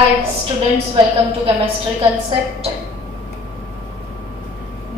Hi students, welcome to chemistry concept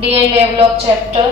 D&A block chapter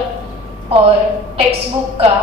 और text book का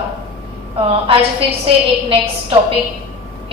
आज फिर से एक नेक्स्ट टॉपिक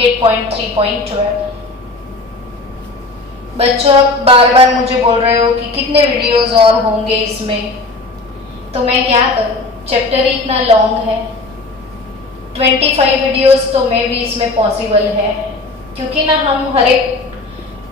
8.3.12। बच्चों, आप बार बार मुझे बोल रहे हो कि कितने वीडियोस और होंगे इसमें, तो मैं क्या करूं, चैप्टर ही इतना लॉन्ग है। 25 वीडियोस तो मे भी इसमें पॉसिबल है, क्योंकि ना हम हर एक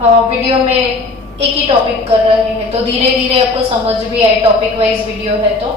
वीडियो में एक ही टॉपिक कर रहे हैं, तो धीरे धीरे आपको समझ भी आए। टॉपिक वाइज वीडियो है तो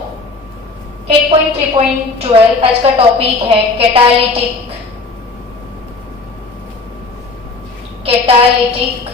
8.3.12 आज का टॉपिक है कैटालिटिक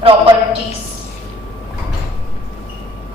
प्रॉपर्टीज।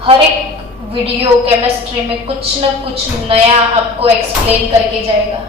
हर एक वीडियो केमिस्ट्री में कुछ ना कुछ नया आपको एक्सप्लेन करके जाएगा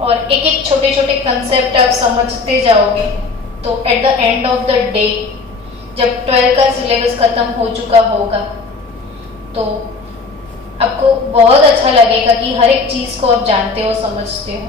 और एक एक छोटे छोटे कंसेप्ट आप समझते जाओगे, तो at the end of the day जब 12 का सिलेबस खत्म हो चुका होगा तो आपको बहुत अच्छा लगेगा कि हर एक चीज को आप जानते हो, समझते हो।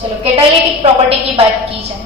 चलो कैटालिटिक प्रॉपर्टी की बात की जाए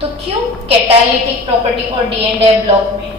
तो क्यों कैटालिटिक प्रॉपर्टी और D&A ब्लॉक में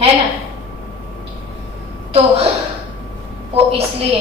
है ना, तो वो इसलिए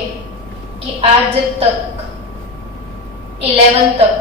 कि आज तक 11 तक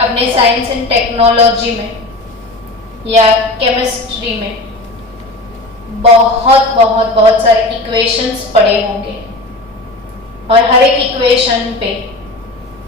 अपने साइंस एंड टेक्नोलॉजी में या केमिस्ट्री में बहुत सारे इक्वेशंस पढ़े होंगे, और हर एक इक्वेशन पे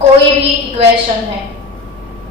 कोई भी इक्वेशन है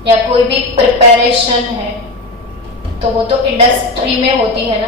या कोई भी प्रिपरेशन है तो वो तो इंडस्ट्री में होती है ना,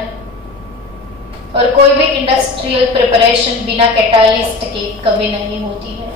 और कोई भी इंडस्ट्रियल प्रिपरेशन बिना कैटालिस्ट के कभी नहीं होती है।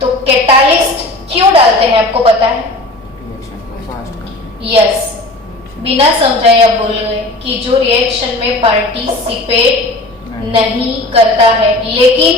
तो कैटालिस्ट क्यों डालते हैं आपको पता है? यस, बिना समझाए आप बोल गए कि जो रिएक्शन में पार्टिसिपेट नहीं करता है लेकिन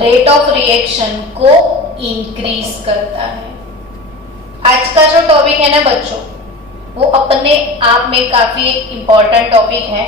रेट ऑफ रिएक्शन को इंक्रीज करता है। आज का जो टॉपिक है ना बच्चों, वो अपने आप में काफी इंपॉर्टेंट टॉपिक है,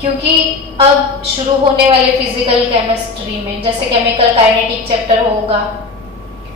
क्योंकि अब शुरू होने वाले फिजिकल केमिस्ट्री में जैसे केमिकल काइनेटिक चैप्टर होगा,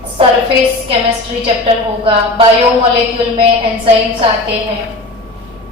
सरफेस केमिस्ट्री चैप्टर होगा, बायोमोलेक्यूल में एंजाइम्स आते हैं,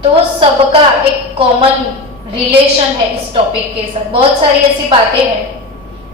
तो सबका एक कॉमन रिलेशन है इस टॉपिक के साथ। बहुत सारी ऐसी बातें हैं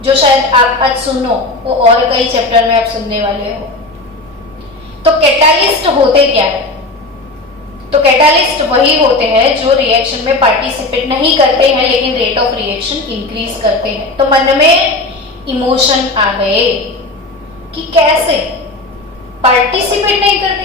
जो शायद आप आज सुनो, वो और कई चैप्टर में आप सुनने वाले हो। तो कैटालिस्ट होते क्या है? तो कैटालिस्ट वही होते हैं जो रिएक्शन में पार्टिसिपेट नहीं करते हैं लेकिन रेट ऑफ रिएक्शन इंक्रीज करते हैं। तो मन में इमोशन आ गए कि कैसे पार्टिसिपेट नहीं करते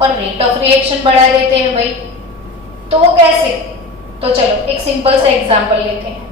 और रेट ऑफ रिएक्शन बढ़ा देते हैं भाई, तो वो कैसे? तो चलो एक सिंपल सा एग्जांपल लेते हैं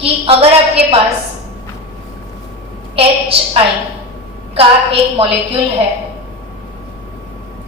कि अगर आपके पास HI का एक मॉलिक्यूल है,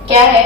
क्या है,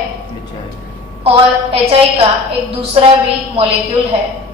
और HI का एक दूसरा भी मॉलिक्यूल है।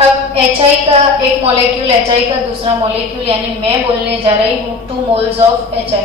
अब HI का एक मॉलिक्यूल, HI का दूसरा मॉलिक्यूल, यानी मैं बोलने जा रही हूँ 2 मोल्स ऑफ HI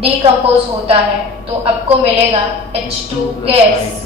डिकम्पोज होता है तो आपको मिलेगा H2 गैस,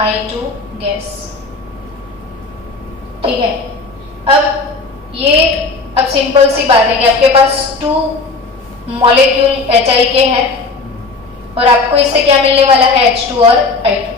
I2 गैस। ठीक है, अब सिंपल सी बात है कि आपके पास 2 मॉलिक्यूल HI के हैं और आपको इससे क्या मिलने वाला है, H2 और I2।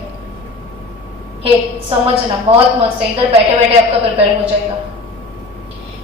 हे समझना, बहुत मस्त है, इधर बैठे बैठे आपका प्रिपेयर हो जाएगा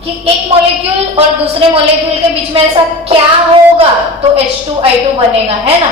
कि एक मॉलिक्यूल और दूसरे मॉलिक्यूल के बीच में ऐसा क्या होगा तो H2I2 बनेगा, है ना।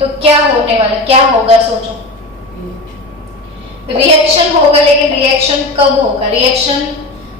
तो क्या होने वाला, क्या होगा, सोचो। रिएक्शन होगा, लेकिन रिएक्शन कब होगा? रिएक्शन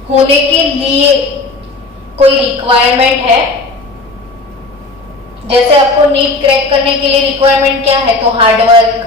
होने के लिए कोई रिक्वायरमेंट है? जैसे आपको नीट क्रैक करने के लिए रिक्वायरमेंट क्या है, तो हार्डवर्क,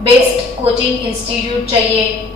बेस्ट कोचिंग इंस्टीट्यूट चाहिए,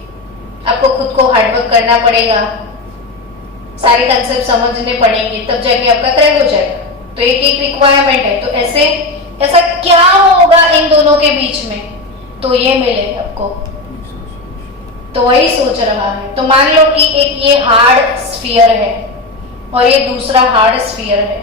आपको खुद को हार्डवर्क करना पड़ेगा, सारे कंसेप्ट समझने पड़ेंगे, तब जाके आपका क्रैक हो जाएगा। तो एक एक रिक्वायरमेंट है, तो ऐसा क्या होगा इन दोनों के बीच में, तो ये मिलेगा आपको। तो वही सोच रहा है। तो मान लो कि एक ये हार्ड स्फीयर है और ये दूसरा हार्ड स्फीयर है,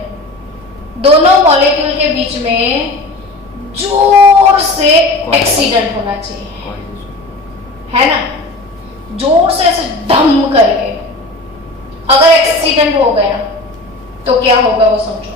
दोनों मॉलिक्यूल के बीच में जोर से एक्सीडेंट होना चाहिए, है ना, जोर से ऐसे धम करके, अगर एक्सीडेंट हो गया तो क्या होगा वो समझो।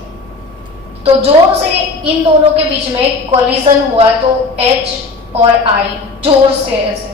तो जोर से इन दोनों के बीच में कोलिजन हुआ तो H और I जोर से ऐसे,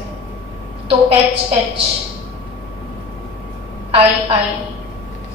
तो HH II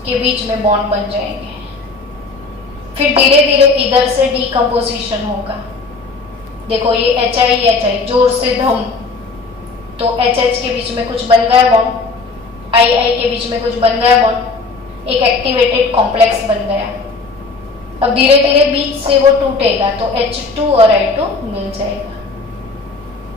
के बीच में बॉन्ड बन जाएंगे। फिर धीरे धीरे इधर से डीकम्पोजिशन होगा। देखो ये HI जोर से धम, तो HH के बीच में कुछ बन गया बॉन्ड, II के बीच में कुछ बन गया बॉन्ड, एक एक्टिवेटेड कॉम्प्लेक्स बन गया। अब धीरे धीरे बीच से वो टूटेगा तो H2 और I2 मिल जाएगा।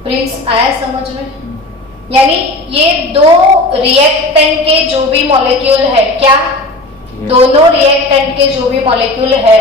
प्रिंस आया समझ में? यानी ये दो रिएक्टेंट के जो भी मॉलिक्यूल है, क्या दोनों रिएक्टेंट के जो भी मॉलिक्यूल है,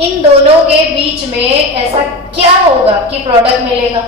इन दोनों के बीच में ऐसा क्या होगा कि प्रोडक्ट मिलेगा।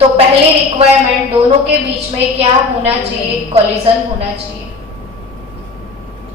तो पहली रिक्वायरमेंट दोनों के बीच में क्या होना चाहिए, कोलिजन होना चाहिए,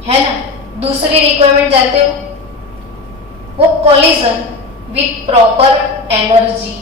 है ना। दूसरी रिक्वायरमेंट जानते हो, वो कोलिजन विथ प्रॉपर एनर्जी।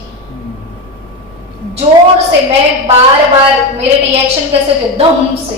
जोर से, मैं बार बार, मेरे रिएक्शन कैसे थे, दम से,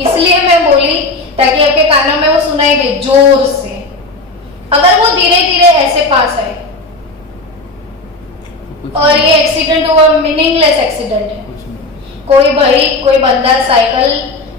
इसलिए मैं बोली ताकि आपके कानों में वो सुनाई दे जोर से। अगर वो धीरे धीरे ऐसे पास आए और ये एक्सीडेंट हुआ, मीनिंगलेस एक्सीडेंट है। कोई बंदा साइकिल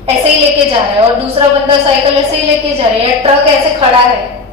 ऐसे ही लेके जा रहा है और दूसरा बंदा साइकिल ऐसे ही लेके जा रहा है, या ट्रक ऐसे खड़ा है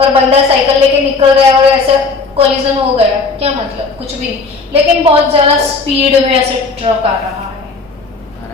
और बंदा साइकिल लेके निकल रहा है और ऐसे कोलिजन हो गया, क्या मतलब, कुछ भी नहीं। लेकिन बहुत ज्यादा स्पीड में ऐसे ट्रक आ रहा है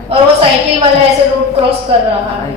और वो साइकिल वाला ऐसे रोड क्रॉस कर रहा है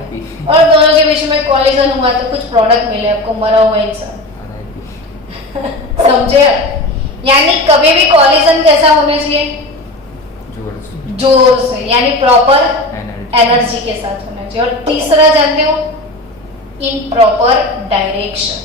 और दोनों के बीच में कोलिजन हुआ तो कुछ प्रोडक्ट मिले आपको, मरा हुआ इंसान। समझे? यानी कभी भी कोलिजन कैसा होना चाहिए, जोर से, यानी प्रॉपर एनर्जी के साथ होना चाहिए। और तीसरा जानते हो, इन प्रॉपर डायरेक्शन।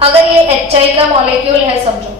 अगर ये HI का मॉलिक्यूल है, समझो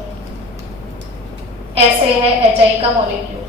ऐसे है HI का मॉलिक्यूल,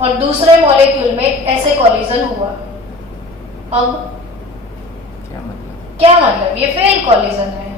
और दूसरे मॉलिक्यूल में ऐसे कोलिजन हुआ, अब क्या मतलब, ये फेल कोलिजन है।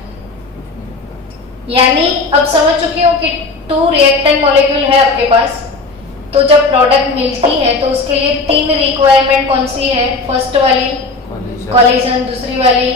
यानी अब समझ चुकी हो कि 2 रिएक्टेंट मॉलिक्यूल है आपके पास, तो जब प्रोडक्ट मिलती है तो उसके लिए 3 रिक्वायरमेंट कौन सी है, फर्स्ट वाली कोलिजन, दूसरी वाली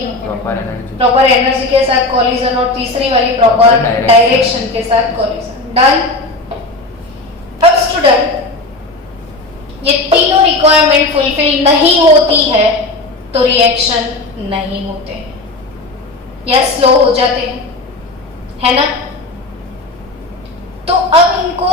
प्रॉपर एनर्जी के साथ कोलिजन, और तीसरी वाली प्रॉपर डायरेक्शन के साथ कोलिजन। डन। अब स्टूडेंट, ये तीनों रिक्वायरमेंट फुलफिल नहीं होती है तो रिएक्शन नहीं होते या स्लो हो जाते हैं, है ना। तो अब इनको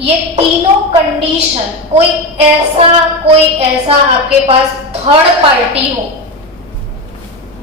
ये तीनों कंडीशन, कोई ऐसा आपके पास थर्ड पार्टी हो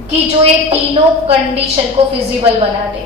कि जो ये तीनों कंडीशन को फिजिबल बना दे,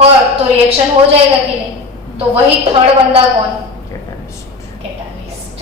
और तो रिएक्शन हो जाएगा कि नहीं। तो वही थर्ड बंदा कौन, कैटालिस्ट,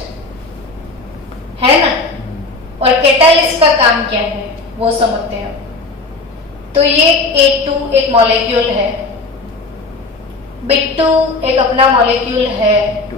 है ना। और कैटालिस्ट का काम क्या है वो समझते हैं। तो ये A2 एक मॉलिक्यूल है, बिट्टू एक अपना मॉलिक्यूल है,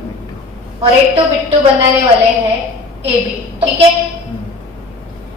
और A2 बिट्टू बनाने वाले हैं AB, ठीक है।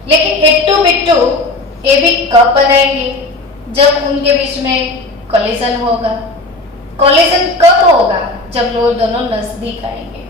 लेकिन A2 बिट्टू AB कब बनाएंगे, जब उनके बीच में कोलिजन होगा। कोलिजन कब होगा, जब लोग दोनों नजदीक आएंगे,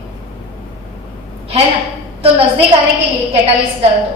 है ना। तो नजदीक आने के लिए कैटालिस्ट डाल दो।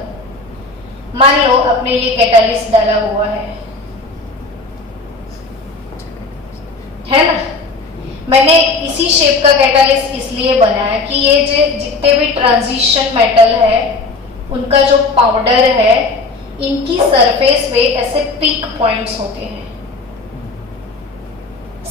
मान लो आपने ये कैटालिस्ट डाला हुआ है ना। मैंने इसी शेप का कैटालिस्ट इसलिए बनाया कि ये जितने भी ट्रांजिशन मेटल है उनका जो पाउडर है, इनकी सरफेस पे ऐसे पीक पॉइंट्स होते हैं।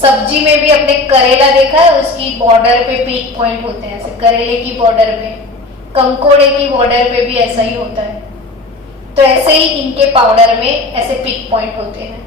सब्जी में भी अपने करेला देखा है, उसकी बॉर्डर पे पीक पॉइंट होते हैं, ऐसे करेले की बॉर्डर पे, कंकोड़े की बॉर्डर पे भी ऐसा ही होता है। तो ऐसे ही इनके पाउडर में ऐसे पीक पॉइंट होते हैं।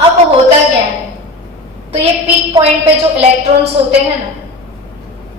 अब होता क्या है, तो ये पीक पॉइंट पे जो इलेक्ट्रॉन्स होते हैं ना,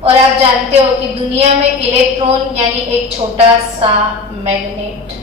और आप जानते हो कि दुनिया में इलेक्ट्रॉन यानी एक छोटा सा मैग्नेट।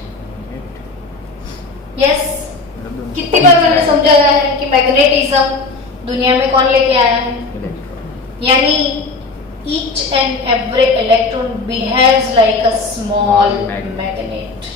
यस, कितनी बार मैंने समझाया है कि मैग्नेटिज्म दुनिया में कौन लेके आया है, यानी each and every electron behaves like a small magnet।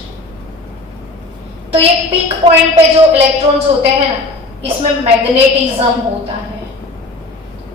तो ये पीक पॉइंट पे जो इलेक्ट्रॉन्स होते हैं ना, इसमें मैग्नेटिज्म होता है।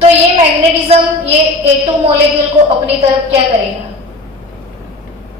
तो ये मैग्नेटिज्म ये A2 मॉलिक्यूल को अपनी तरफ क्या करेगा,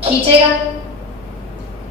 खींचेगा।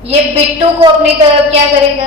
ये B2 को अपनी तरफ क्या करेगा।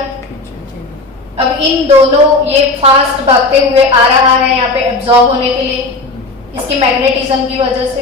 अब इन दोनों, ये फास्ट भागते हुए आ रहा है यहाँ पे एब्जॉर्ब होने के लिए इसके मैग्नेटिज्म की वजह से,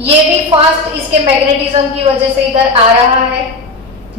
ये भी फास्ट इसके मैग्नेटिज्म की वजह से इधर आ रहा है,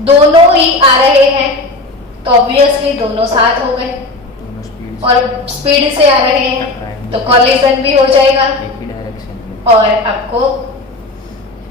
दोनों ही आ रहे हैं तो ऑब्वियसली दोनों साथ हो गए और स्पीड से आ रहे हैं तो कॉलिजन भी हो जाएगा और आपको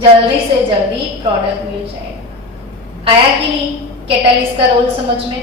जल्दी से जल्दी प्रोडक्ट मिल जाएगा। आया कि नहीं कैटालिस्ट का रोल समझ में।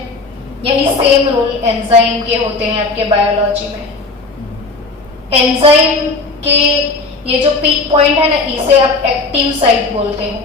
यही सेम रोल एंजाइम के होते हैं आपके बायोलॉजी में। एंजाइम के ये जो पीक पॉइंट है ना, इसे आप एक्टिव साइट बोलते हो,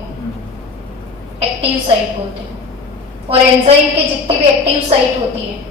एक्टिव साइट बोलते हो। और एंजाइम के जितनी भी एक्टिव साइट होती है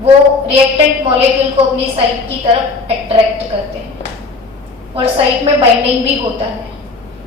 वो रिएक्टेंट मॉलिक्यूल को अपनी साइट की तरफ अट्रैक्ट करते हैं और साइट में बाइंडिंग भी होता है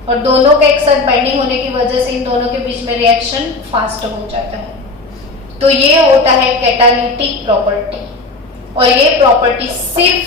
और दोनों के एक साथ बाइंडिंग होने की वजह से इन दोनों के बीच में रिएक्शन फास्ट हो जाता है। तो ये होता है कैटालिटिक प्रॉपर्टी और ये प्रॉपर्टी सिर्फ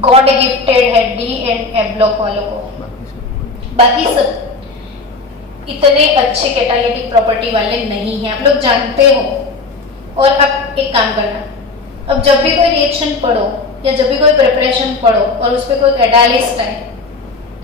गॉड गिफ्टेड है डी एंड ए ब्लॉक वालों को, बाकी सब इतने अच्छे कैटालिटिक प्रॉपर्टी वाले नहीं हैं, आप लोग जानते हो। और अब एक काम करना, अब जब भी कोई रिएक्शन पढ़ो या जब भी कोई प्रिपरेशन पढ़ो और उस पर कोई कैटालिस्ट आए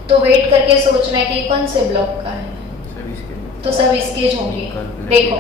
तो वेट करके सोचना है कि कौन से ब्लॉक का है, तो सब इसके होंगे। देखो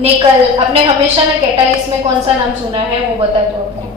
निकल, आपने हमेशा ना कैटालिस्ट में कौन सा नाम सुना है वो बता दो आपको।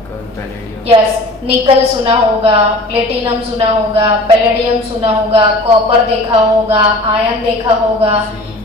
यस, निकल सुना होगा, प्लेटिनम सुना होगा, पैलेडियम सुना होगा, कॉपर देखा होगा, आयरन देखा होगा,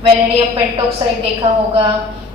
वेनेडियम पेंटॉक्साइड देखा होगा,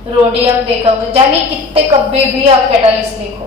रोडियम देखा होगा, जानी कितने कभी भी आप कैटालिस्ट देखो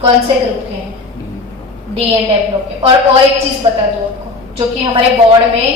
कौन से ग्रुप के हैं, डी एंड ए ब्लॉक के। और एक चीज बता दो आपको जो कि हमारे बोर्ड में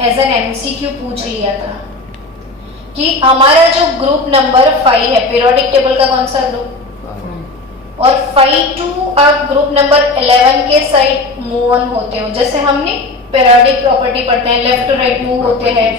एज एन एमसीक्यू पूछ लिया था कि हमारा जो ग्रुप नंबर 5 है पीरियोडिक टेबल का कौन सा ग्रुप, और 5 to आप ग्रुप नंबर 11 के साइड मूव ऑन होते हो। जैसे हमने पीरियोडिक प्रॉपर्टी पढ़ते हैं, लेफ्ट टू राइट मूव होते हैं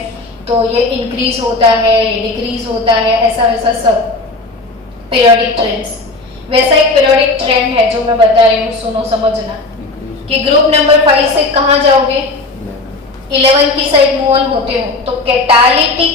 तो ये इंक्रीज होता है, ये डिक्रीज होता है, ऐसा वैसा सब पीरियोडिक ट्रेंड्स। वैसा एक पीरियोडिक ट्रेंड है जो मैं बता रही हूँ, सुनो समझना कि ग्रुप नंबर 5 से कहाँ जाओगे, 11 की साइड मूव ऑन होते हो तो कैटालिटिक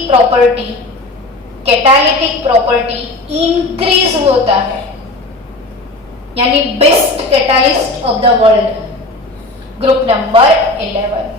प्रॉपर्टी इंक्रीज होता है, यानी best catalyst of the world group number 11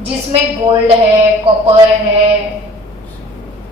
जिसमें गोल्ड है, कॉपर है,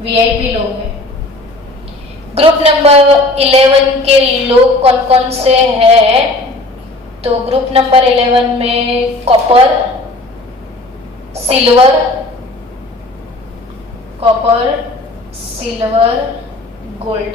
वीआईपी लोग हैं। ग्रुप नंबर 11 के लोग कौन कौन से हैं, तो ग्रुप नंबर 11 में कॉपर, सिल्वर, गोल्ड।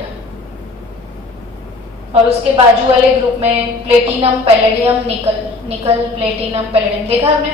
और उसके बाजू वाले ग्रुप में प्लेटिनम, पैलेडियम, निकल, प्लेटिनम, पैलेडियम। देखा आपने,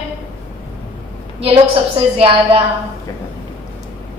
ये लोग सबसे ज्यादा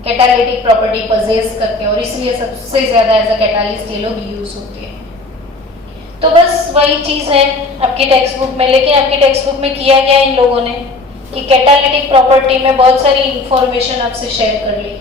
कैटालिटिक प्रॉपर्टी पजेस करते हैं और इसलिए सबसे ज्यादा एज अ कैटालिस्ट ये लोग यूज होते हैं। तो बस वही चीज है आपकी टेक्स्ट बुक में, लेकिन आपकी टेक्स्ट बुक में किया गया इन लोगों ने कि कैटालिटिक प्रॉपर्टी में बहुत सारी इंफॉर्मेशन आपसे शेयर कर ली,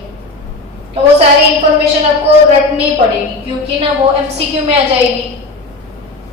तो वो सारी इंफॉर्मेशन आपको रटनी पड़ेगी क्योंकि ना वो एमसीक्यू में आ जाएगी,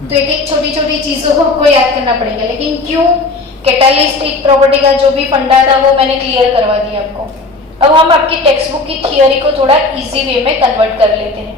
तो एक एक छोटी छोटी चीजों को आपको याद करना पड़ेगा। लेकिन क्यों, कैटालिस्टिक प्रॉपर्टी का जो भी फंडा था वो मैंने क्लियर करवा दिया आपको। अब हम आपकी टेक्स्ट बुक की थियोरी को थोड़ा इजी वे में कन्वर्ट कर लेते हैं,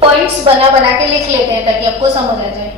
पॉइंट्स बना बना के लिख लेते हैं ताकि आपको समझ आ जाए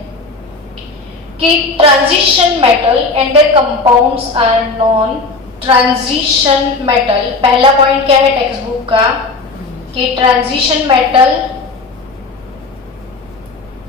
कि transition metal and their compounds are known. Transition metal, पहला पॉइंट क्या है टेक्स्ट बुक का कि transition metal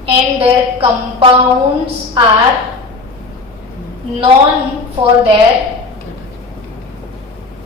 and their compounds are known for their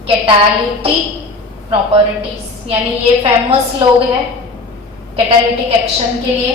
catalytic properties, यानी ये फेमस लोग हैं कैटालिटिक एक्शन के लिए।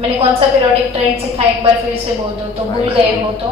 मैंने कौन सा पीरियोडिक ट्रेंड सिखा एक बार फिर से बोल दो तो भूल गए हो तो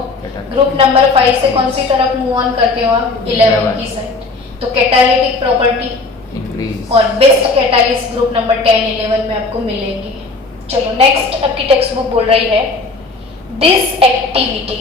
ग्रुप नंबर 5 से कौन सी तरफ मूव ऑन करते हो आप, 11 की साइड, तो कैटालिटिक प्रॉपर्टी और बेस्ट कैटालिस्ट ग्रुप नंबर 10, 11 में आपको मिलेंगे। चलो नेक्स्ट आपकी टेक्स्ट बुक बोल रही है this activity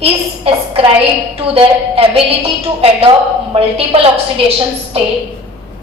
is ascribed to their ability to adopt multiple oxidation state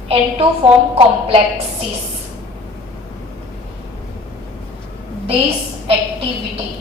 and to form complexes. This activity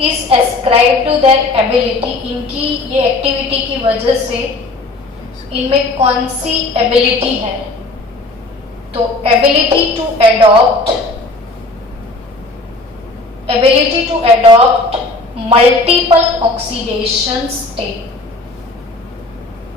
is ascribe to their ability, इनकी ये एक्टिविटी की वजह से इनमें कौन सी एबिलिटी है, तो ability to adopt multiple oxidation state.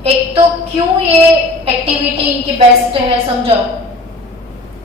एक तो क्यों ये एक्टिविटी इनकी बेस्ट है समझाओ।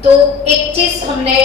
तो एक चीज हमने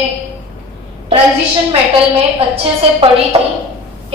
ट्रांजिशन मेटल में अच्छे से पढ़ी थी,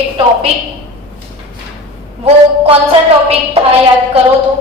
एक टॉपिक, वो कौन सा टॉपिक था याद करो तो,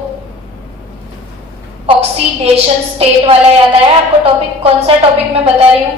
ऑक्सीडेशन स्टेट वाला याद आया आपको टॉपिक? कौन सा टॉपिक मैं बता रही हूँ?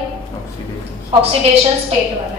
ऑक्सीडेशन स्टेट वाला।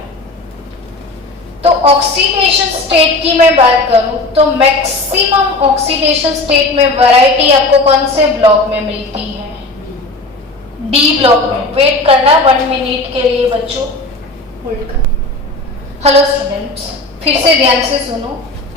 तो ऑक्सीडेशन स्टेट की मैं बात करूं तो मैक्सिमम ऑक्सीडेशन स्टेट में वैरायटी आपको कौन से ब्लॉक में मिलती है? डी ब्लॉक में। वेट करना 1 मिनट के लिए बच्चों, होल्ड कर। हेलो स्टूडेंट्स, फिर से ध्यान से सुनो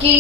कि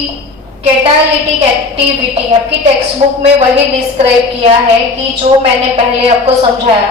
कैटालिटिक एक्टिविटी आपकी टेक्स्ट बुक में वही डिस्क्राइब किया है कि जो मैंने पहले आपको समझाया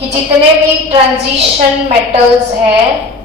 कि जितने भी ट्रांजिशन मेटल्स हैं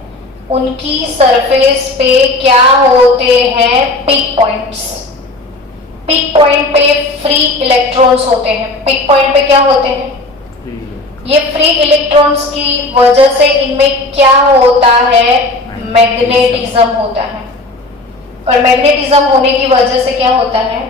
उनकी सरफेस पे क्या होते हैं? Peak points. पिक पॉइंट पे फ्री इलेक्ट्रॉन्स होते हैं। पिक पॉइंट पे क्या होते हैं? ये फ्री इलेक्ट्रॉन्स की वजह से इनमें क्या होता है? मैग्नेटिज्म होता है। और मैग्नेटिज्म होने की वजह से क्या होता है?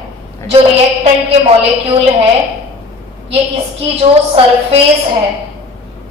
जो रिएक्टेंट के मॉलिक्यूल है ये इसकी जो सरफेस है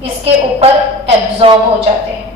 इसके ऊपर एब्जॉर्ब हो जाते हैं।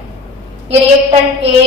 ये रिएक्टेंट ए,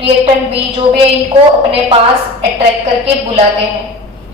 रिएक्टेंट बी जो भी है इनको अपने पास अट्रैक्ट करके बुलाते हैं,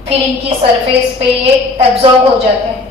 फिर इनकी सरफेस पे ये एब्जॉर्ब हो जाते हैं,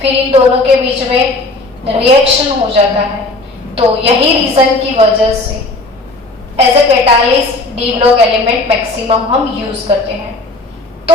फिर इन दोनों के बीच में रिएक्शन हो जाता है। तो यही रीजन की वजह से as a catalyst d block element maximum हम यूज करते हैं। तो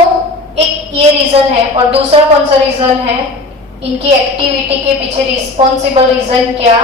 एक ये रीजन है। और दूसरा कौन सा रीजन है? इनकी एक्टिविटी के पीछे रिस्पॉन्सिबल रीजन क्या?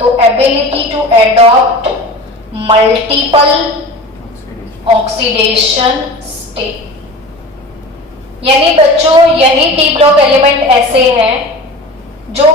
तो ability to adopt multiple oxidation state. यानी बच्चों यही डी ब्लॉक एलिमेंट ऐसे हैं जो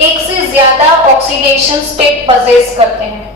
एक से ज्यादा ऑक्सीडेशन स्टेट पजेस करते हैं।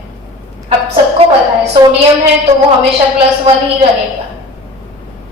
अब सबको पता है सोडियम है तो वो हमेशा +1 ही रहेगा,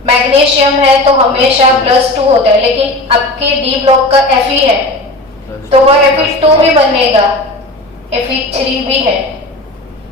मैग्नीशियम है तो हमेशा +2 होता है, लेकिन आपके डी ब्लॉक का Fe है तो वह Fe2 भी बनेगा, Fe3 भी है,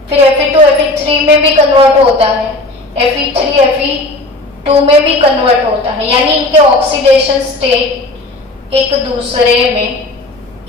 फिर Fe2 Fe3 में भी कन्वर्ट होता है, Fe3 Fe2 में भी कन्वर्ट होता है। यानी इनके ऑक्सीडेशन स्टेट एक दूसरे में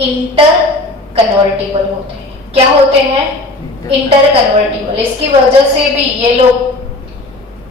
इंटर कन्वर्टिबल होते हैं। क्या होते हैं? Inter convertible. इसकी वजह से भी ये लोग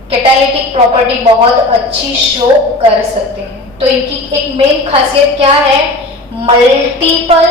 कैटालिटिक प्रॉपर्टी बहुत अच्छी शो कर सकते हैं। तो इनकी एक मेन खासियत क्या है? मल्टीपल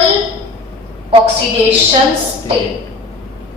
ऑक्सीडेशन स्टेट,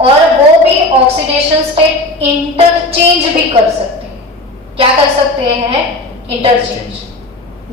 और वो भी ऑक्सीडेशन स्टेट इंटरचेंज भी कर सकते हैं। क्या कर सकते हैं? इंटरचेंज।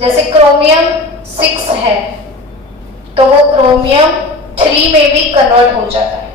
जैसे क्रोमियम 6 है तो वो क्रोमियम 3 में भी कन्वर्ट हो जाता है।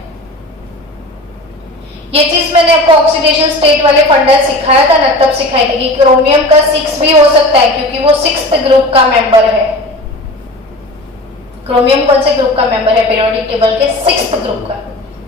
ये चीज मैंने आपको ऑक्सीडेशन स्टेट वाले फंडा सिखाया था ना, तब सिखाई थी कि क्रोमियम का 6 भी हो सकता है क्योंकि वो 6th ग्रुप का मेंबर है। क्रोमियम कौन से ग्रुप का मेंबर है? पीरियोडिक टेबल के 6th ग्रुप का।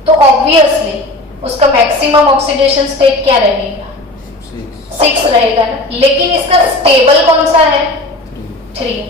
तो ऑब्वियसली उसका मैक्सिमम ऑक्सीडेशन स्टेट क्या रहेगा? 6 रहेगा ना। लेकिन इसका स्टेबल कौन सा है? 3।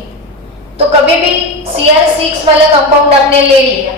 तो कभी भी Cr6 वाला कंपाउंड आपने ले लिया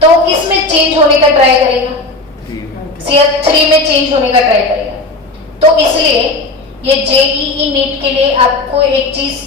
तो किसमें चेंज होने का ट्राई करेगा? Cr3 में चेंज होने का ट्राई करेगा। तो इसलिए ये JEE नीट के लिए आपको एक चीज,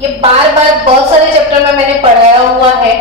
ये बार बार बहुत सारे चैप्टर में मैंने पढ़ाया हुआ है,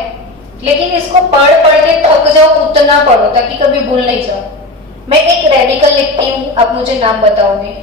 लेकिन इसको पढ़ के थक जाओ उतना पढ़ो ताकि कभी भूल नहीं जाओ। मैं एक रेडिकल लिखती हूँ, आप मुझे नाम बताओगे।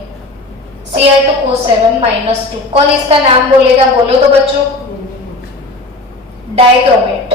Cr2O7 -2। कौन इसका नाम बोलेगा? बोलो तो बच्चों। डाइक्रोमेट।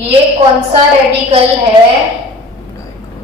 ये कौन सा रेडिकल है?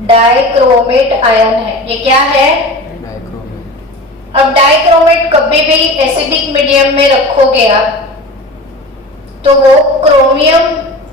डाइक्रोमेट आयन है। ये क्या है? अब डाइक्रोमेट कभी भी एसिडिक मीडियम में रखोगे आप तो वो क्रोमियम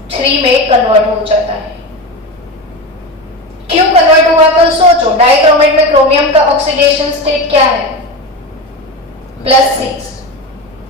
3 में कन्वर्ट हो जाता है। क्यों कन्वर्ट हुआ? तो सोचो, डाइक्रोमेट में क्रोमियम का ऑक्सीडेशन स्टेट क्या है? +6।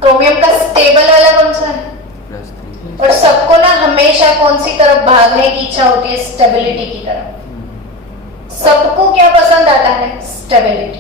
क्रोमियम का स्टेबल वाला कौन सा है? +3। और सबको ना हमेशा कौन सी तरफ भागने की इच्छा होती है? स्टेबिलिटी की तरफ। सबको क्या पसंद आता है? स्टेबिलिटी।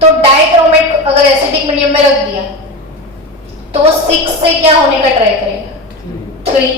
तो डाइक्रोमेट अगर एसिडिक मीडियम में रख दिया तो वो 6 से क्या होने का ट्राई करेगा? 3।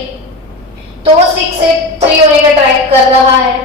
तो वो 6 से 3 होने का ट्राई कर रहा है,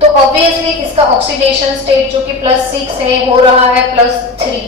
तो ऑब्वियसली इसका ऑक्सीडेशन स्टेट जो कि +6 है हो रहा है +3।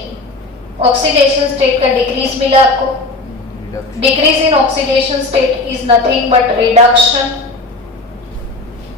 ऑक्सीडेशन स्टेट का डिक्रीज मिला आपको। Decrease in oxidation state is nothing but reduction.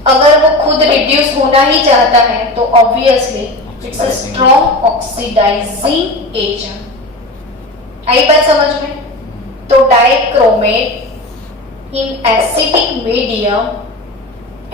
अगर वो खुद रिड्यूस होना ही चाहता है तो obviously it's a strong oxidising agent. आई बात समझ में? तो dichromate in acidic medium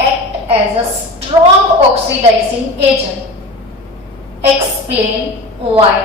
act as a strong oxidising agent. Explain why.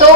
तो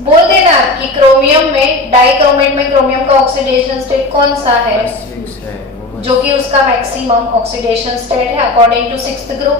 बोल देना कि क्रोमियम में, डाइक्रोमेट में क्रोमियम का ऑक्सीडेशन स्टेट कौन सा है? जो कि उसका मैक्सिमम ऑक्सीडेशन स्टेट है अकॉर्डिंग टू 6th ग्रुप।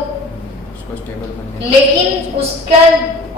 उसको स्टेबल बनने, लेकिन उसका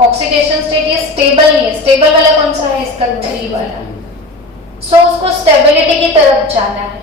ऑक्सीडेशन स्टेट ये स्टेबल नहीं है। स्टेबल वाला कौन सा है? इसका 3 वाला। सो उसको स्टेबिलिटी की तरफ जाना है।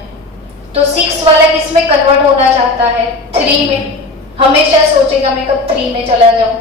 तो 6 वाला किस में कन्वर्ट होना चाहता है? 3 में। हमेशा सोचेगा मैं कब 3 में चला जाऊं।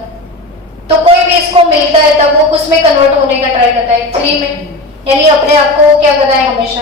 तो कोई भी इसको मिलता है तब वो किस में कन्वर्ट होने का ट्राई करता है? 3 में। यानी अपने आप को क्या करना है? हमेशा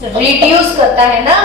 रिड्यूस करता है ना।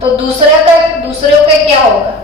तो दूसरे का क्या होगा?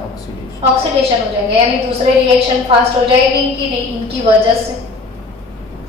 ऑक्सीडेशन हो जाएगा, यानी दूसरे रिएक्शन फास्ट हो जाएगी इनकी वजह से।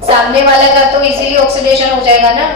सामने वाला का तो इजीली ऑक्सीडेशन हो जाएगा ना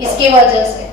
इसकी वजह से।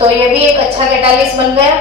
तो ये भी एक अच्छा कैटालिस्ट बन गया।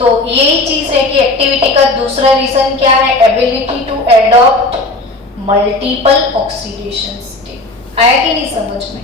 तो यही चीज है कि एक्टिविटी का दूसरा रीजन क्या है? Ability to adopt multiple oxidation state. आया कि नहीं समझ में?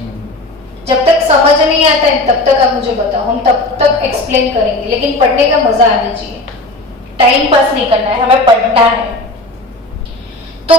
जब तक समझ नहीं आता है तब तक आप मुझे बताओ, हम तब तक एक्सप्लेन करेंगे। लेकिन पढ़ने का मजा आना चाहिए, टाइम पास नहीं करना है, हमें पढ़ना है। तो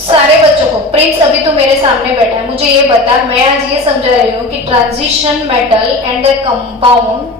सारे बच्चों को, प्रिंस अभी तो मेरे सामने बैठा है, मुझे ये बता, मैं आज ये समझा रही हूँ कि transition metal and the compound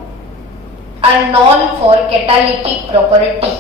are known for catalytic property,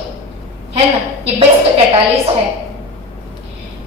है ना? ये बेस्ट कैटालिस्ट है।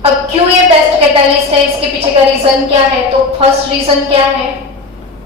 अब क्यों ये बेस्ट कैटालिस्ट है? इसके पीछे का रीजन क्या है? तो फर्स्ट रीजन क्या है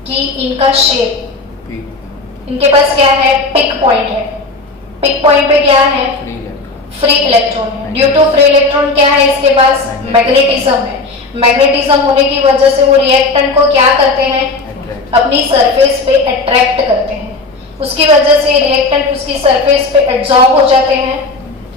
कि इनका शेप, इनके पास क्या है? पिक पॉइंट है। पिक पॉइंट पे क्या है? फ्री इलेक्ट्रॉन है। ड्यू टू फ्री इलेक्ट्रॉन क्या है इसके पास? मैग्नेटिज्म है। मैग्नेटिज्म होने की वजह से वो रिएक्टेंट को क्या करते हैं? अपनी सरफेस पे अट्रैक्ट करते हैं। उसकी वजह से रिएक्टेंट उसकी सरफेस पे एब्जॉर्ब हो जाते हैं,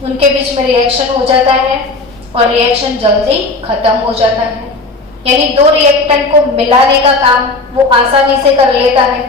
उनके बीच में रिएक्शन हो जाता है और रिएक्शन जल्दी खत्म हो जाता है। यानी दो रिएक्टेंट को मिलाने का काम वो आसानी से कर लेता है,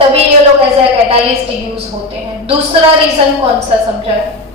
तभी ये लोग एज ए कैटालिस्ट यूज होते हैं। दूसरा रीजन कौन सा समझा है?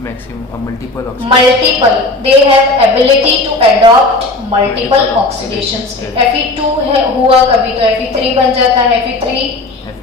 Multiple, they have ability to adopt multiple oxidation state. Fe2 है हुआ कभी तो Fe3 बन जाता है,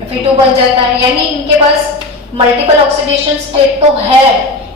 Fe2 बन जाता है। यानी इनके पास मल्टीपल ऑक्सीडेशन स्टेट तो है,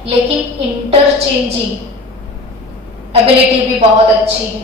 लेकिन इंटरचेंजिंग एबिलिटी भी बहुत अच्छी है।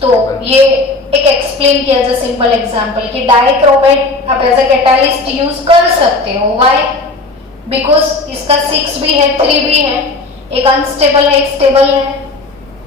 तो ये एक एक्सप्लेन किया एज अ सिंपल एग्जांपल कि डाइक्रोमेट आप एज अ कैटालिस्ट यूज कर सकते हो। व्हाई? बिकॉज इसका 6 भी है 3 भी है, एक अनस्टेबल है एक स्टेबल है,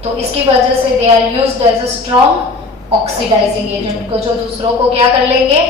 तो इसकी वजह से they are used as a strong oxidising agent को, जो दूसरों को क्या कर लेंगे?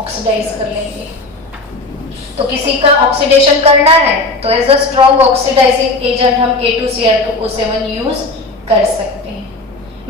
ऑक्सीडाइज कर लेंगे। तो किसी का ऑक्सीडेशन करना है तो as a strong oxidising agent हम K2Cr2O7 यूज कर सकते हैं।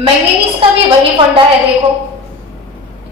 मैंगनीज का भी वही फंडा है। देखो,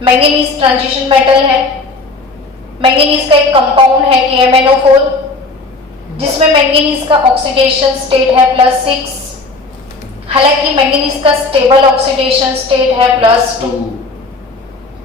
मैंगनीज ट्रांजिशन मेटल है। मैंगनीज का एक कंपाउंड है KMnO4, जिसमें मैंगनीज का ऑक्सीडेशन स्टेट है +6। हालांकि मैंगनीज का स्टेबल ऑक्सीडेशन स्टेट है +2,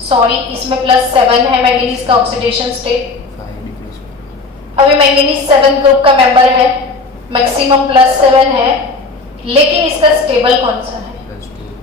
सॉरी इसमें +7 है मैंगनीज का ऑक्सीडेशन स्टेट। अभी मैंगनीज 7th ग्रुप का मेंबर है, मैक्सिमम +7 है, लेकिन इसका स्टेबल कौन सा है?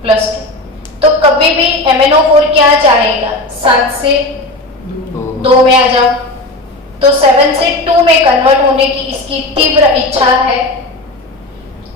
+2। तो कभी भी MnO4 क्या चाहेगा? 7 से 2 में आ जाओ। तो 7 से 2 में कन्वर्ट होने की इसकी तीव्र इच्छा है,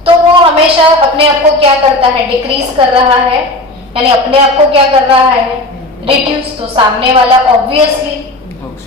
तो वो हमेशा अपने आप को क्या करता है? डिक्रीज कर रहा है, यानी अपने आप को क्या कर रहा है? रिड्यूस। तो सामने वाला ऑब्वियसली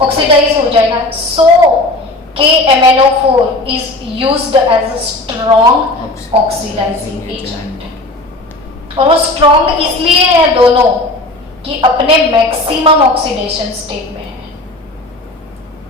ऑक्सीडाइज हो जाएगा। सो KMnO4 is used as a strong oxidizing agent. और वो स्ट्रॉन्ग इसलिए है दोनों कि अपने मैक्सिमम ऑक्सीडेशन स्टेट में है,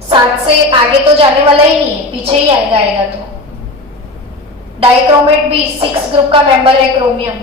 7 से आगे तो जाने वाला ही नहीं है, पीछे ही आएगा तो। डाइक्रोमेट भी 6 ग्रुप का मेंबर है क्रोमियम,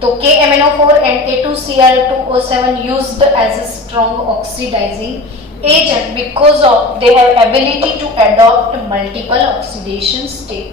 तो KMnO4 and A2Cl2O7 used as a strong oxidizing agent because of they have ability to adopt multiple oxidation state.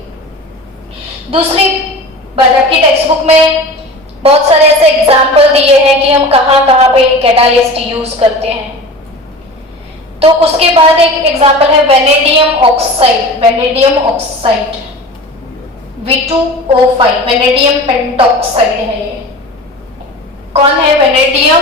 दूसरी बात, आपकी टेक्स्ट बुक में बहुत सारे ऐसे एग्जाम्पल दिए हैं कि हम कहाँ कहाँ पे कैटालिस्ट यूज करते हैं। तो उसके बाद एक एग्जाम्पल है vanadium oxide V2O5, vanadium pentoxide है ये। कौन है vanadium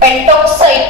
pentoxide?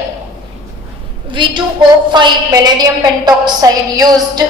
V2O5 vanadium pentoxide used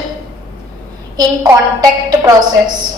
in contact process.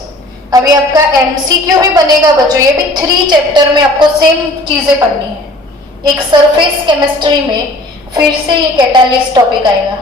अभी आपका MCQ भी बनेगा बच्चों, ये भी 3 चैप्टर में आपको सेम चीजें पढ़नी है। एक सरफेस केमिस्ट्री में फिर से ये कैटालिस्ट टॉपिक आएगा,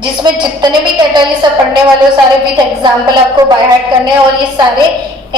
जिसमें जितने भी कैटालिस्ट आप पढ़ने वाले हो सारे विद एग्जाम्पल आपको बाय हार्ट करने हैं, और ये सारे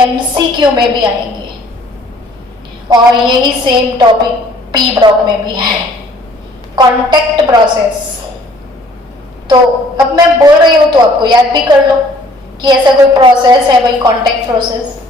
MCQ में भी आएंगे, और यही सेम टॉपिक P ब्लॉक में भी है, कॉन्टैक्ट प्रोसेस। तो अब मैं बोल रही हूँ तो आपको याद भी कर लो कि ऐसा कोई प्रोसेस है भाई, कॉन्टैक्ट प्रोसेस।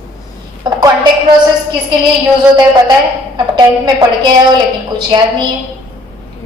अब कॉन्टैक्ट प्रोसेस किसके लिए यूज होता है पता है? अब 10th में पढ़ के आए हो लेकिन कुछ याद नहीं है।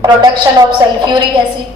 Production of sulphuric acid,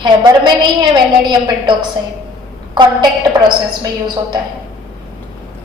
Haber में नहीं है वेनेडियम पेंटॉक्साइड, कॉन्टैक्ट प्रोसेस में यूज होता है।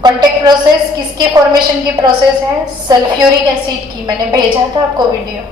कॉन्टैक्ट प्रोसेस किसके फॉर्मेशन की प्रोसेस है? सल्फ्यूरिक एसिड की। मैंने भेजा था आपको video.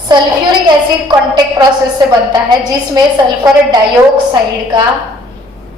Sulphuric acid contact process से बनता है, जिसमें सल्फर डाइऑक्साइड का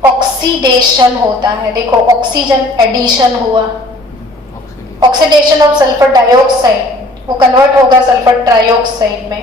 ऑक्सीडेशन होता है। देखो ऑक्सीजन एडिशन हुआ, ऑक्सीडेशन ऑफ सल्फर डाइऑक्साइड, वो कन्वर्ट होगा सल्फर ट्राइऑक्साइड में,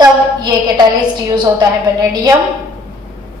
तब ये कैटालिस्ट यूज होता है वेनेडियम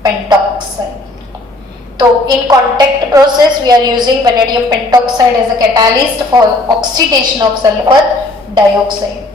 पेंटॉक्साइड। तो in contact process we are using vanadium pentoxide as a catalyst for oxidation of sulphur dioxide.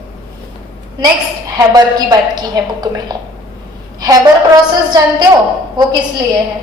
Next Haber की बात की है बुक में। हेबर प्रोसेस जानते हो वो किस लिए है?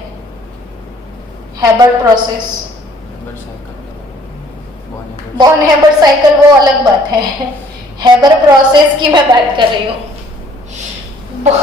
Haber process, Born Haber cycle वो अलग बात है, हेबर प्रोसेस की मैं बात कर रही हूँ।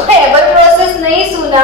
हेबर प्रोसेस नहीं सुना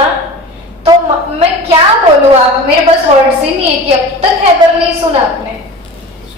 तो मैं क्या बोलूँ, आप मेरे पास वर्ड्स ही नहीं है कि अब तक हेबर नहीं सुना आपने।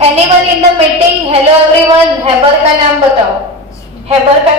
Anyone in the meeting? Hello everyone, Haber का नाम बताओ। हेबर का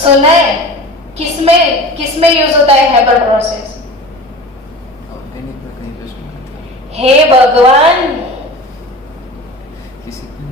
सुना है? किसमें यूज होता है हेबर प्रोसेस? हे भगवान,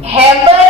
Haber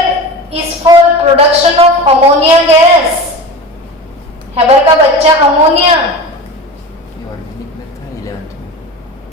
is for production of ammonia gas. Haber का बच्चा अमोनिया।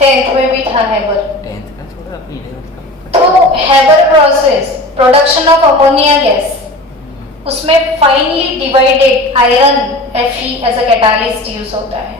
10th में भी था हेबर। 10th का थोड़ा, 11th का। तो Haber process production of ammonia gas, उसमें finely divided iron Fe as a catalyst use होता है।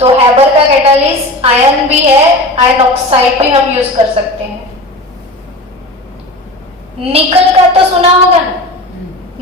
तो हेबर का कैटालिस्ट आयरन भी है, आयरन ऑक्साइड भी हम यूज कर सकते हैं। निकल का तो सुना होगा ना?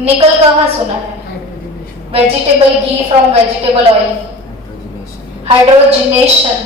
निकल कहाँ सुना है? Vegetable ghee from vegetable oil, hydrogenation.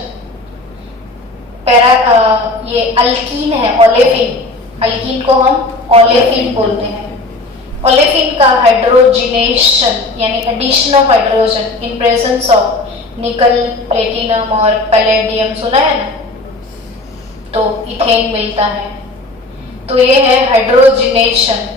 ये अल्कीन है, ओलेफिन। अल्कीन को हम ओलेफिन बोलते हैं। ओलेफिन का हाइड्रोजिनेशन यानी addition of hydrogen in presence of nickel, platinum और पैलेडियम, सुना है ना? तो इथेन मिलता है। तो ये है हाइड्रोजिनेशन।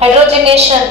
हाइड्रोजिनेशन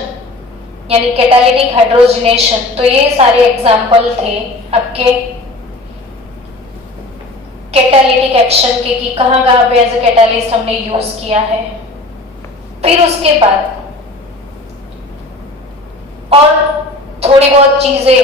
यानी कैटालिटिक हाइड्रोजिनेशन। तो ये सारे एग्जाम्पल थे आपके कैटालिटिक एक्शन के कि कहाँ कहाँ पे एज ए कैटालिस्ट हमने यूज किया है। फिर उसके बाद और थोड़ी बहुत चीजें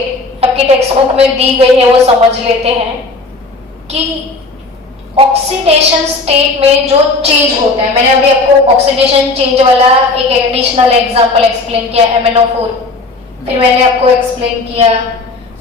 आपकी टेक्स्ट बुक में दी गई है, वो समझ लेते हैं कि ऑक्सीडेशन स्टेट में जो चेंज होता है, मैंने अभी आपको ऑक्सीडेशन चेंज वाला एक एडिशनल एग्जांपल एक्सप्लेन किया MnO4, फिर मैंने आपको एक्सप्लेन किया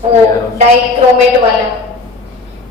वो डाइक्रोमेट वाला।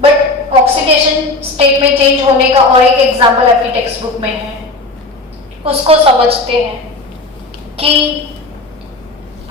बट ऑक्सीडेशन स्टेट में चेंज होने का और एक एग्जांपल आपकी टेक्स्ट बुक में है, उसको समझते हैं। कि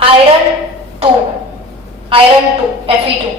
आयरन 2 Fe2,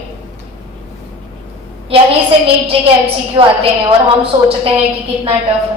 यहीं से नीट जी के एमसीक्यू आते हैं और हम सोचते हैं कि कितना टफ है,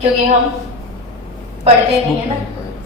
क्योंकि हम पढ़ते नहीं है ना,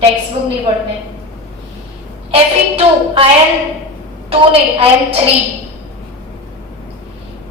टेक्स्ट बुक नहीं पढ़ते। Fe2 आयरन 2 नहीं, iron 3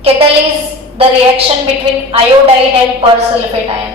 catalyze the reaction between iodide and persulfate ion,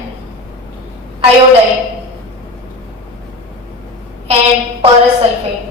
iodide and persulfate,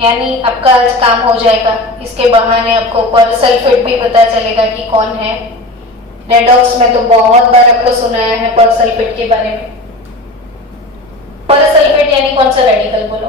यानी आपका आज काम हो जाएगा। इसके बहाने आपको परसल्फेट भी पता चलेगा कि कौन है। रेडॉक्स में तो बहुत बार आपको सुनाया है परसल्फेट के बारे में। परसल्फेट यानी कौन सा रेडिकल बोलो?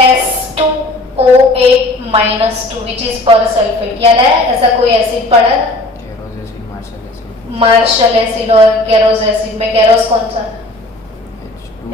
S2O8-2 which is परसल्फेट। याद है ऐसा कोई एसिड पढ़ा? Caro's acid, Marshall acid. Marshall acid और केरोस एसिड में केरोस कौन सा?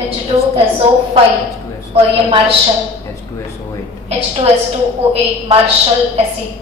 H2SO5 और ये मार्शल H2SO8 मार्शल एसिड,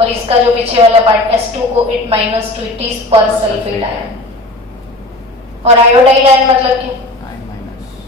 और इसका जो पीछे वाला part S2O8-2 it is persulphate ion. और आयोडाइड आयन मतलब क्या?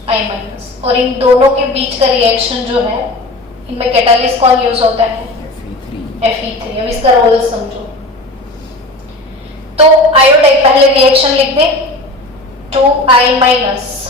I minus. और इन दोनों के बीच का रिएक्शन जो है, इनमें कैटालिस्ट कौन यूज होता है? Fe3। अब इसका रोल समझो। तो आयोडाइड पहले रिएक्शन लिख दे, 2I-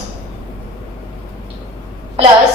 plus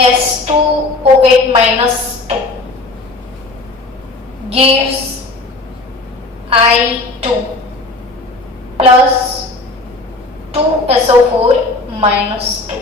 S2O8-2 gives I2 plus 2SO4-2,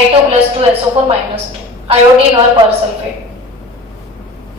I2 plus 2SO4-2, iodine और परसल्फेट,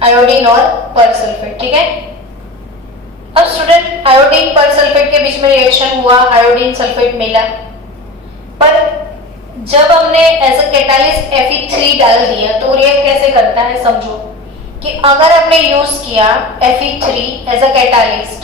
आयोडीन और परसल्फेट। ठीक है। अब स्टूडेंट आयोडीन परसल्फेट के बीच में रिएक्शन हुआ, आयोडीन सल्फेट मिला, पर जब हमने एज अ कैटालिस्ट Fe3 डाल दिया तो रिएक्ट कैसे करता है समझो। कि अगर हमने यूज किया Fe3 एज अ कैटालिस्ट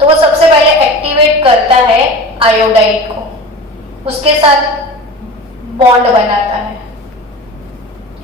तो वो सबसे पहले एक्टिवेट करता है आयोडाइड को, उसके साथ बॉन्ड बनाता है।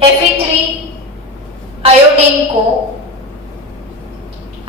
Fe3 आयोडीन को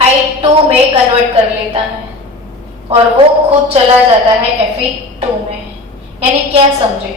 I2 में कन्वर्ट कर लेता है और वो खुद चला जाता है Fe2 में। यानी क्या समझे?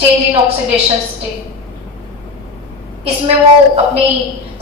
Change in oxidation state. इसमें वो अपनी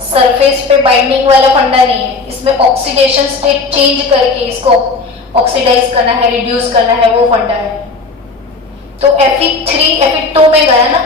सरफेस पे बाइंडिंग वाला फंडा नहीं है, इसमें ऑक्सीडेशन स्टेट चेंज करके इसको ऑक्सीडाइज करना है, रिड्यूस करना है, वो फंडा है। तो Fe3 Fe2 में गया ना,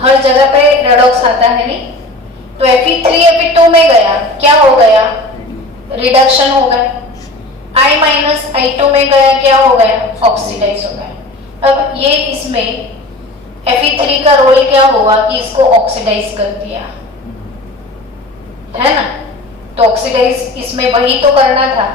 हर जगह पे रेडॉक्स आता है नहीं, तो Fe3 Fe2 में गया, क्या हो गया? रिडक्शन हो गया। I-I2 में गया, क्या हो गया? ऑक्सीडाइज हो गया। अब ये इसमें Fe3 का रोल क्या हुआ कि इसको ऑक्सीडाइज कर दिया, है ना? तो ऑक्सीडाइज इसमें वही तो करना था,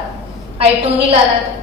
I2 ही लाना था।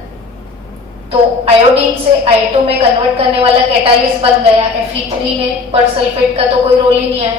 तो आयोडीन से I2 में कन्वर्ट करने वाला कैटालिस्ट बन गया Fe3 ने, परसल्फेट का तो कोई रोल ही नहीं आया।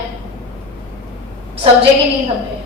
समझे कि नहीं समझे?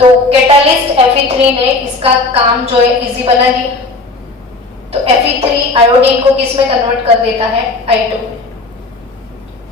तो कैटालिस्ट Fe3 ने इसका काम जो है इजी बना दिया। तो Fe3 आयोडीन को किस में कन्वर्ट कर देता है? I2 में।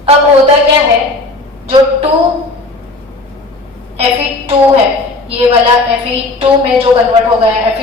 अब होता क्या है, जो 2Fe2 है, ये वाला Fe2 में जो कन्वर्ट हो गया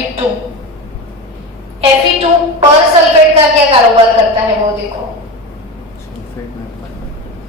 Fe2 परसल्फेट का क्या कारोबार करता है वो देखो।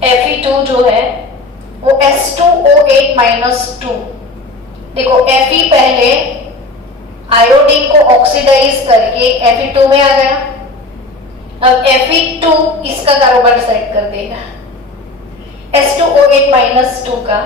Fe2 जो है वो S2O8-2, देखो Fe पहले आयोडीन को ऑक्सीडाइज करके Fe2 में आ गया। अब Fe2 इसका कारोबार सेट कर देगा S2O8-2 का,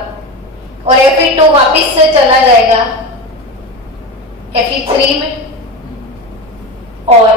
और Fe2 वापिस से चला जाएगा Fe3 में, और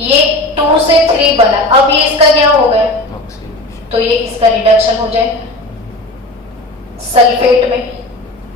ये 2 से 3 बना। अब ये इसका क्या हो गया? तो ये इसका रिडक्शन हो जाएगा सल्फेट में।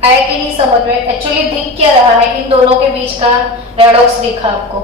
आया कि नहीं समझ में? एक्चुअली दिख क्या रहा है, इन दोनों के बीच का रेडॉक्स दिखा आपको।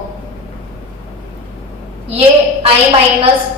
ये I-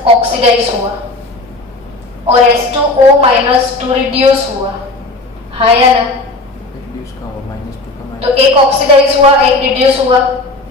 ऑक्सीडाइज हुआ और S2O-2 रिड्यूस हुआ, हाँ या ना? तो एक ऑक्सीडाइज हुआ, एक रिड्यूस हुआ,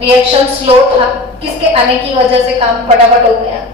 रिएक्शन स्लो था, किसके आने की वजह से काम फटाफट हो गया?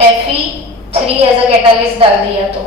Fe3 एज अ कैटालिस्ट डाल दिया। तो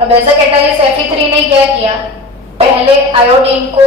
अब एज अ कैटालिस्ट Fe3 ने क्या किया? पहले आयोडीन को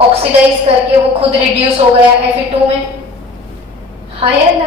ऑक्सीडाइज करके वो खुद रिड्यूस हो गया Fe2 में, हाँ या ना?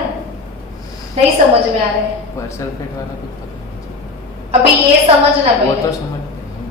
नहीं समझ में आ रहा है पर सल्फेट वाला कुछ पता नहीं। अभी ये समझना वो तो पहले समझ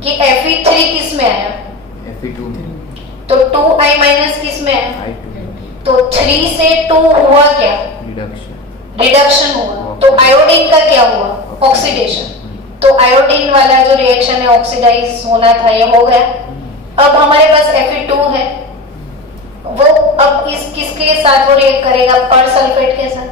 कि Fe3 किस में आया, Fe2 तो 2I माइनस किस में आया, I2 तो 3 से 2 हुआ क्या, रिडक्शन रिडक्शन हुआ। तो आयोडीन का क्या हुआ, ऑक्सीडेशन। तो आयोडीन वाला जो रिएक्शन है ऑक्सीडाइज होना था, ये हो गया। अब हमारे पास Fe2 है, वो अब इस किसके साथ वो रिएक्ट करेगा, पर सल्फेट के साथ।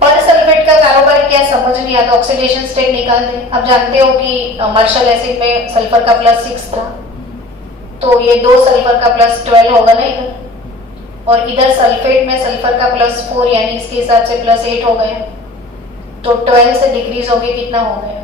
पर सल्फेट का कारोबार क्या समझ नहीं आता, ऑक्सीडेशन स्टेट निकाल दे। अब जानते हो कि मार्शल एसिड में सल्फर का +6 था, तो ये 2 सल्फर का +12 होगा ना इधर, और इधर सल्फेट में सल्फर का +4 यानी इसके हिसाब से +8 हो गया। तो 12 से डिक्रीज हो गया, कितना हो गया,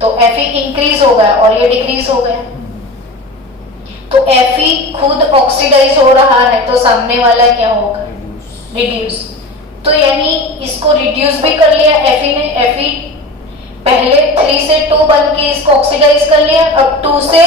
तो Fe इंक्रीज हो गया और ये डिक्रीज हो गया। तो Fe खुद ऑक्सीडाइज हो रहा है, तो सामने वाला क्या होगा, रिड्यूस। तो यानी इसको रिड्यूस भी कर लिया Fe ने। Fe पहले 3 से 2 बन के इसको ऑक्सीडाइज कर लिया, अब 2 से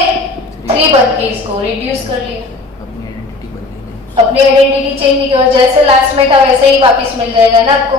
3 बन के इसको रिड्यूस कर लिया। अपनी आइडेंटिटी बदली नहीं। अपनी आइडेंटिटी चेंज नहीं की, और जैसे लास्ट में था वैसे ही वापस मिल जाएगा ना आपको।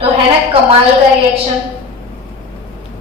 तो है ना कमाल का रिएक्शन।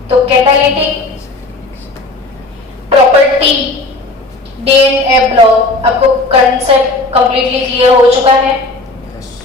तो कैटालिटिक प्रॉपर्टी डी&F ब्लॉक, आपको कंसेप्ट कंप्लीटली क्लियर हो चुका है।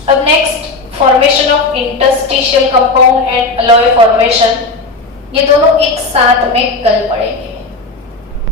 अब next formation of interstitial compound and alloy formation, ये दोनों एक साथ में कल पढ़ेंगे।